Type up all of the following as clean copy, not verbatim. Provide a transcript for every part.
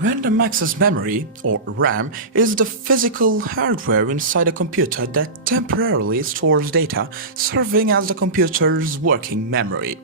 Random access memory, or RAM, is the physical hardware inside a computer that temporarily stores data, serving as the computer's working memory.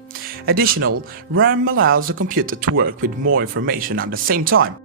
Additionally, RAM allows the computer to work with more information at the same time.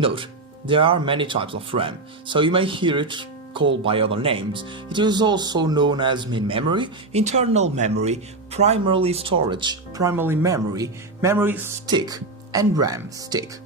Note, there are many types of RAM, so you may hear it called by other names. It is also known as main memory, internal memory, primary storage, primary memory, memory stick, and RAM stick.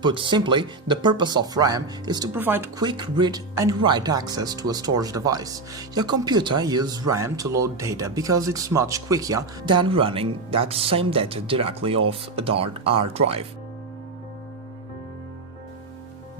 Put simply, the purpose of RAM is to provide quick read and write access to a storage device. Your computer uses RAM to load data because it's much quicker than running that same data directly off a hard drive.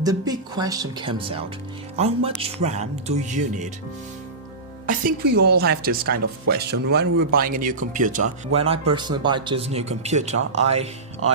The big question comes out: how much RAM do you need? I think we all have this kind of question when we're buying a new computer. When I personally buy this new computer, I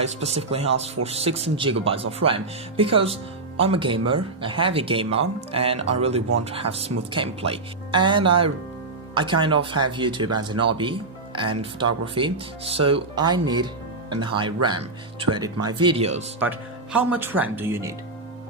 specifically ask for 16 GB of RAM because I'm a gamer, a heavy gamer, and I really want to have smooth gameplay. And I kind of have YouTube as an hobby and photography, so I need a high RAM to edit my videos. But how much RAM do you need?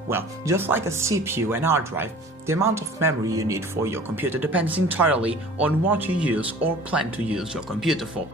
Well, just like a CPU and hard drive, the amount of memory you need for your computer depends entirely on what you use or plan to use your computer for.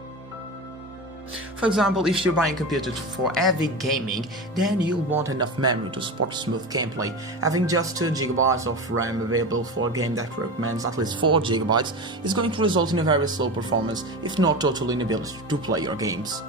For example, if you're buying a computer for heavy gaming, then you'll want enough memory to support smooth gameplay. Having just 2 GB of RAM available for a game that recommends at least 4 GB is going to result in a very slow performance, if not total inability to play your games.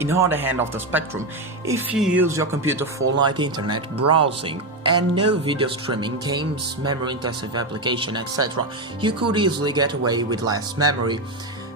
In the other hand of the spectrum, if you use your computer for light internet, browsing, and no video streaming, games, memory-intensive application, etc., you could easily get away with less memory.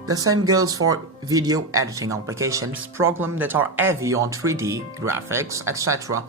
The same goes for video editing applications, programs that are heavy on 3D, graphics, etc.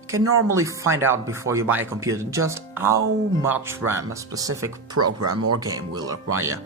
You can normally find out before you buy a computer just how much RAM a specific program or game will require.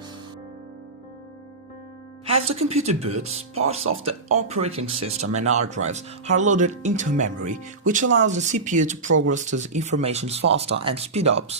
As the computer boots, parts of the operating system and hard drives are loaded into memory, which allows the CPU to progress those information faster and speed up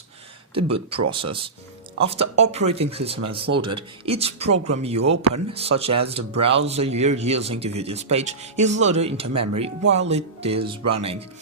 the boot process. After the operating system is loaded, each program you open, such as the browser you're using to view this page, is loaded into memory while it is running.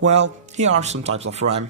Well, here are some types of RAM.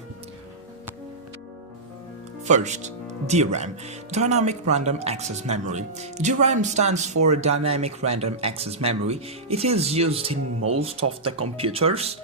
First, DRAM, Dynamic Random Access Memory. DRAM stands for Dynamic Random Access Memory. It is used in most of the computers.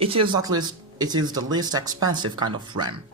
It is the least expensive kind of RAM.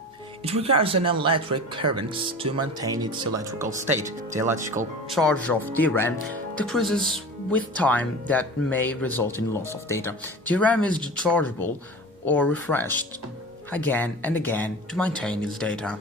It requires an electric current to maintain its electrical state. The electrical charge of DRAM decreases with time that may result in loss of data. DRAM is rechargeable or refreshed again and again to maintain its data.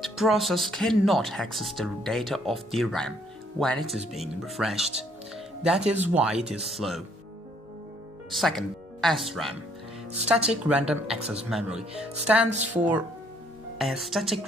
The process cannot access the data of DRAM when it is being refreshed. That is why it is slow. Second, SRAM, Static Random Access Memory, stands for a static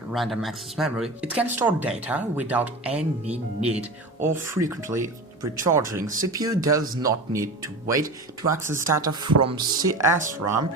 random access memory. It can store data without any need or frequently recharging. CPU does not need to wait to access data from SRAM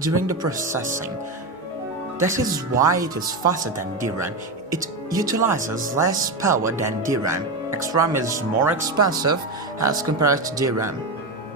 during the processing. That is why it is faster than DRAM. It utilizes less power than DRAM. SRAM is more expensive as compared to DRAM,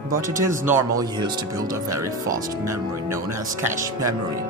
but it is normal use to build a very fast memory known as cache memory.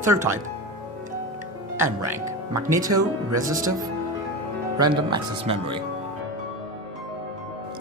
Third type, MRAM, Magneto Resistive Random Access Memory.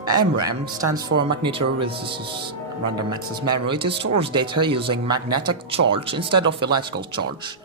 MRAM stands for Magneto Resistive Random Access Memory. It stores data using magnetic charge instead of electrical charge.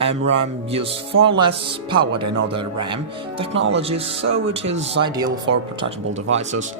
MRAM uses far less power than other RAM technologies, so it is ideal for portable devices.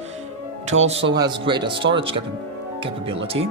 It also has greater storage capability.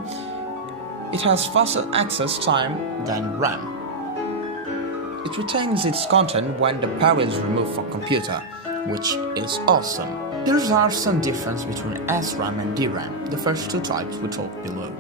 It has faster access time than RAM. It retains its content when the power is removed from computer, which is awesome. There are some differences between SRAM and DRAM, the first two types we talked below.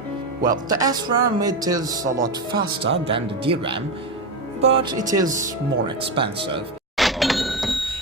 Well, the SRAM it is a lot faster than the DRAM, but it is more expensive.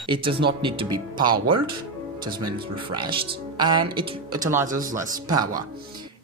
It does not need to be powered, just when it's refreshed, and it utilizes less power.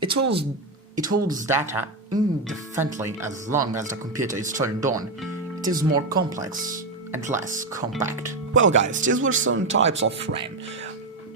It holds data indefinitely as long as the computer is turned on. It is more complex and less compact. Well guys, these were some types of RAM.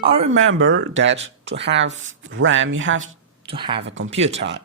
I remember that to have RAM you have to have a computer.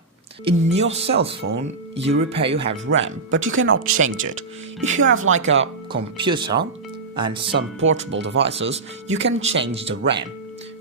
In your cell phone you repair you have RAM, but you cannot change it. If you have like a computer and some portable devices, you can change the RAM.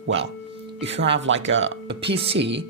Well, if you have like a PC,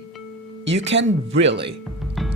you can really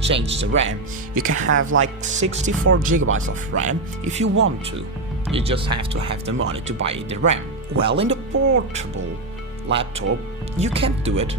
change the RAM. You can have like 64 GB of RAM if you want to. You just have to have the money to buy the RAM. Well, in the portable laptop, you can't do it,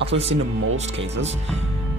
at least in the most cases.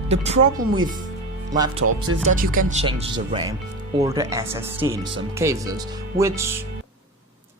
The problem with laptops is that you can change the RAM or the SSD in some cases, which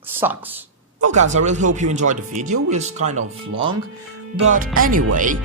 sucks. Well guys, I really hope you enjoyed the video. It's kind of long, but anyway,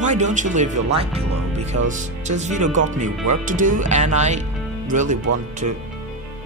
why don't you leave your like below, because this video got me work to do and I really want to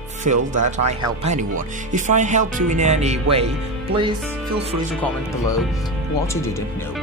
feel that I help anyone. If I helped you in any way, please feel free to comment below what you didn't know.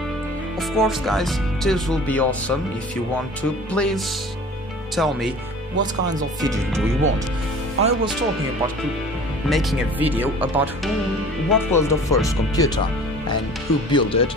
Of course guys, this will be awesome. If you want to, please tell me what kinds of videos do you want. I was talking about making a video about what was the first computer and who built it.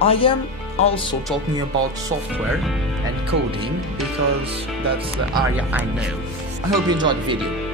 I am also talking about software and coding because that's the area I know. I hope you enjoyed the video.